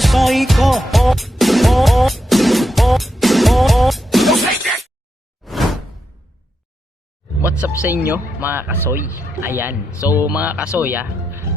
psycho. What's up sa inyo mga kasoy? Ayan, so mga kasoy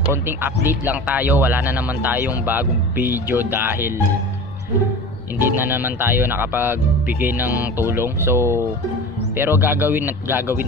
konting update lang tayo. Wala na naman tayong bagong video dahil hindi na naman tayo nakapagbigay ng tulong. So pero gagawin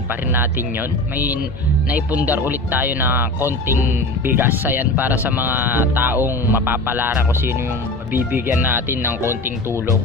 pa rin natin yon. May naipundar ulit tayo na konting bigas ayan para sa mga taong mapapalara kung sino yung mabibigyan natin ng konting tulong.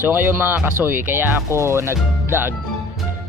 So ngayon mga kasoy, kaya ako nag-vlog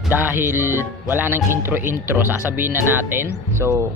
dahil wala nang intro, sasabihin na natin. So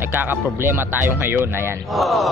nagkakaproblema tayo ngayon, ayan.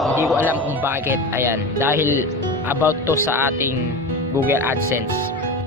Hindi ko alam kung bakit, ayan. Dahil about to sa ating Google AdSense.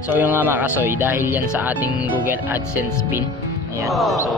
So yung nga mga kasoy, dahil yan sa ating Google AdSense pin. Ayan, so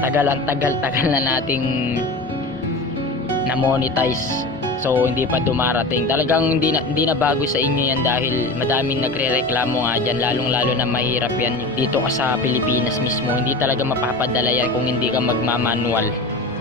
tagal na nating na-monetize. So hindi pa dumarating. Talagang hindi na bago sa inyo yan dahil madaming nagrereklamo nga dyan, lalong-lalo na mahirap yan dito ka sa Pilipinas mismo. Hindi talaga mapapadala yan kung hindi ka magmamanual.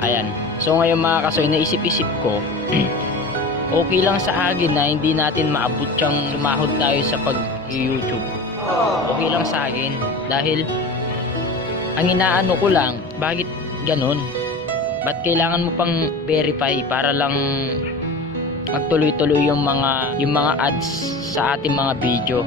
Ayan. So ngayon mga kasoy, naisip-isip ko okay lang sa akin na hindi natin maabot yung sumahod tayo sa pag-YouTube. Okay lang sa akin dahil ang inaano ko lang, bakit ganun? Ba't kailangan mo pang verify para lang magtuloy-tuloy yung mga ads sa ating mga video?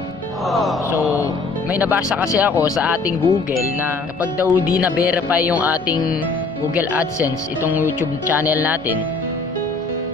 So may nabasa kasi ako sa ating Google na kapag daw di na verify yung ating Google AdSense, itong YouTube channel natin,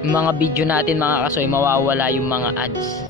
yung mga video natin mga kasoy, mawawala yung mga ads.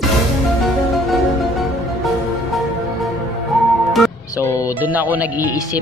So doon ako nag-iisip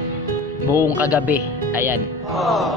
buong kagabi. Ayan,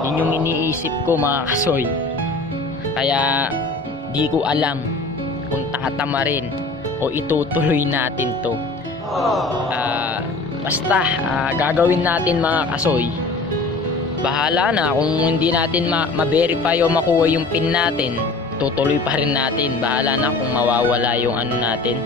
yun yung iniisip ko mga kasoy. Kaya di ko alam kung tatama rin o itutuloy natin to. Basta gagawin natin mga kasoy. Bahala na kung hindi natin ma-verify o makuha yung pin natin, tutuloy pa rin natin. Bahala na kung mawawala yung ano natin,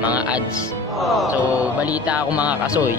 mga ads. So balita ako mga kasoy,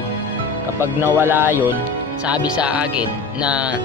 kapag nawala yun, sabi sa akin na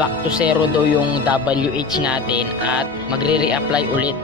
back to zero daw yung WH natin at magre-reapply ulit.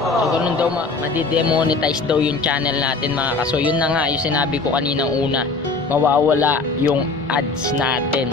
So ganun daw, madi-demonetize daw yung channel natin mga kasoy. Yun na nga yung sinabi ko kaninang una, mawawala yung ads natin.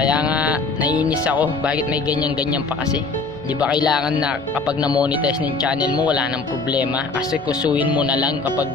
Kaya nga naiinis ako, bakit may ganyan pa kasi? Di ba kailangan na kapag na-monetize ng channel mo, wala nang problema, kasi kusuin mo na lang kapag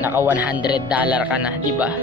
naka $100 ka na, di ba?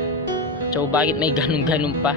So bakit may ganun pa?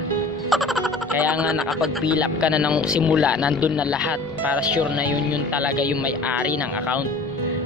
Kaya nga nakapag-fill up ka na ng simula, nandun na lahat para sure na yun talaga yung may-ari ng account.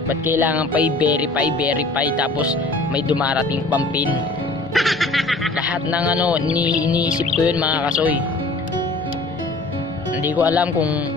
Ba't kailangan pa i-verify tapos may dumarating pang pin? Lahat ng iniisip ko yun mga kasoy. Hindi ko alam kung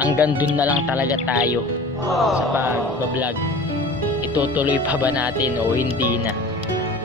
hanggang dun na lang talaga tayo sa pag-vlog. Itutuloy pa ba natin o hindi na?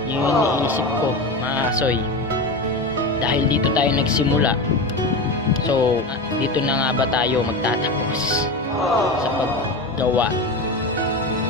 Yun yung iniisip ko mga kasoy. Dahil dito tayo nagsimula, so dito na nga ba tayo magtatapos sa paggawa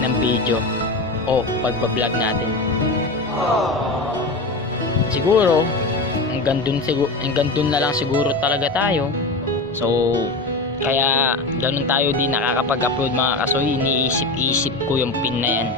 ng video o pagbablog natin? Siguro hanggang dun na lang siguro talaga tayo. So kaya ganun tayo din nakakapag-upload mga kasoy. Iniisip ko yung pin na yan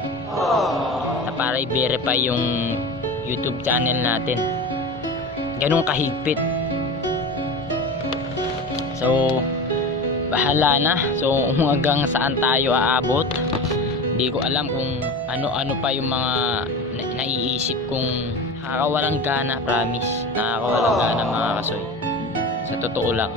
na para i-verify yung YouTube channel natin. Ganun kahigpit. So bahala na. So hanggang saan tayo aabot, hindi ko alam kung ano pa yung mga naiisip kong nakakawalang gana, promise. Nakakawalang gana mga kasoy, sa totoo lang.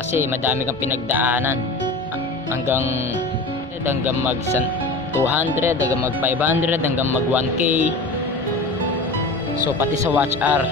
Kasi madami kang pinagdaanan hanggang mag 200, hanggang mag 500, hanggang mag 1K. So pati sa watch hour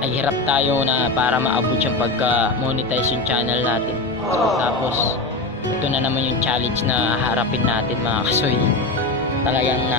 ay hirap tayo na para maabot yung pagka-monetize yung channel natin. So tapos ito na naman yung challenge na harapin natin mga kasoy. Talagang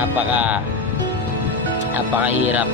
napakahirap.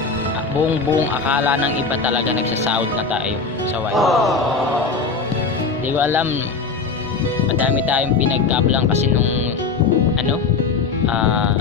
Buong akala ng iba talaga nagsasahod na tayo sa watch. Hindi ko alam, madami tayong pinagkablang kasi nung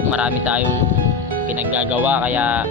marami tayong pinaggagawa. Kaya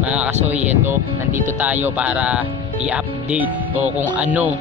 mga kasoy, ito nandito tayo para i-update o kung ano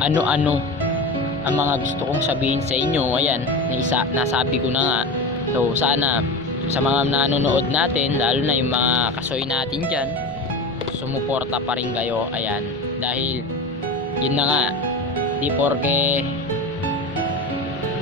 ano-ano ang mga gusto kong sabihin sa inyo. Ayan, nasabi ko na nga. So sana sa mga nanonood natin, lalo na yung mga kasoy natin dyan, sumuporta pa rin kayo. Ayan, dahil yun na nga, di porke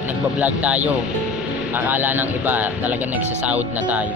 nagbablog tayo, akala ng iba talaga nagsasahod na tayo.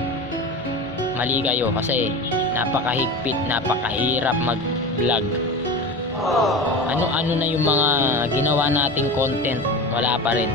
Mali kayo, kasi napakahigpit, napakahirap mag vlog. Ano-ano na yung mga ginawa nating content, wala pa rin.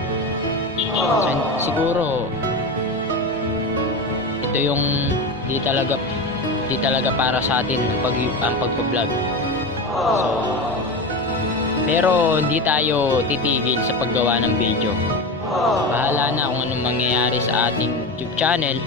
So, siguro ito yung di talaga para sa atin ang pagpa-vlog. So, pero hindi tayo titigil sa paggawa ng video. Bahala na kung anong mangyayari sa ating YouTube channel.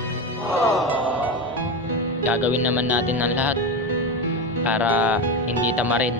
Gagawin naman natin ang lahat para hindi tamarin.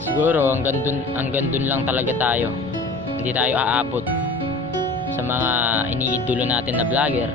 Siguro hanggang dun lang talaga tayo. Hindi tayo aabot sa mga iniidolo natin na vlogger.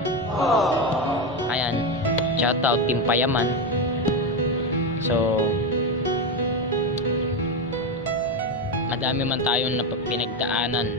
Ayan, shoutout Team Payaman. So, madami man tayong pinagdaanan,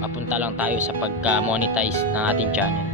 mapunta lang tayo sa pagka-monetize ng ating channel.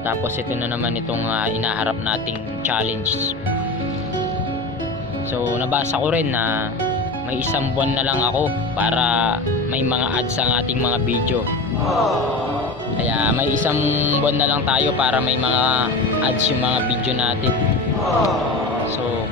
Tapos ito na naman itong inaharap nating challenge. So nabasa ko rin na may 1 buwan na lang ako para may mga ads ang ating mga video. Kaya may 1 buwan na lang tayo para may mga ads yung mga video natin. So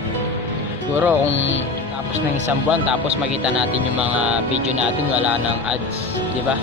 siguro kung tapos ng 1 buwan, tapos makita natin yung mga video natin wala nang ads, di ba?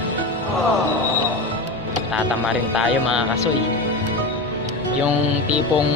Tatama rin tayo mga kasoy. Yung tipong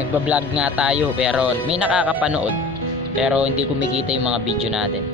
nagbablog nga tayo pero may nakakapanood pero hindi kumikita yung mga video natin.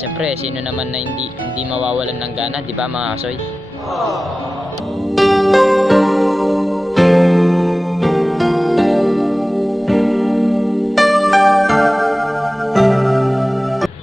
Siyempre, sino naman na hindi mawawalan ng gana, di ba mga kasoy?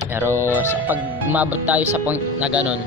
Pero pag umabot tayo sa point na ganun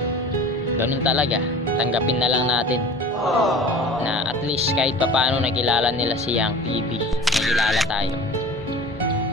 talaga, tanggapin na lang natin na at least kahit papaano nakilala nila si Yang TV, nakilala tayo.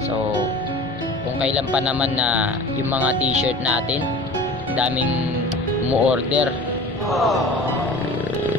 So kung kailan pa naman na yung mga t-shirt natin daming umu-order,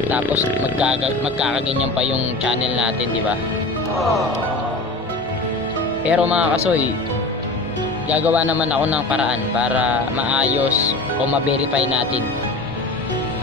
tapos magkakaganyan pa yung channel natin, di ba? Pero mga kasoy, gagawa naman ako ng paraan para maayos o ma-verify natin.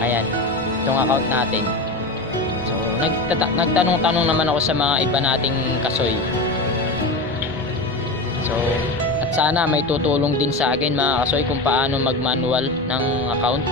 Ayan, itong account natin. So nagtanong-tanong naman ako sa mga iba nating kasoy. So at sana may tutulong din sa akin mga kasoy kung paano mag-manual ng account.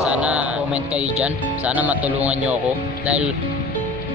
Sana comment kayo dyan, sana matulungan nyo ako dahil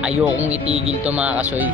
ayokong itigil to mga kasoy.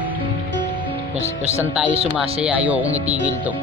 Kung saan tayo sumasaya, ayokong itigil to.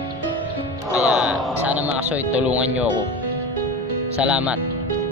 Kaya sana mga kasoy, tulungan nyo ako. Salamat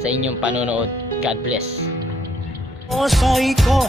sa inyong panonood. God bless. Soy ko.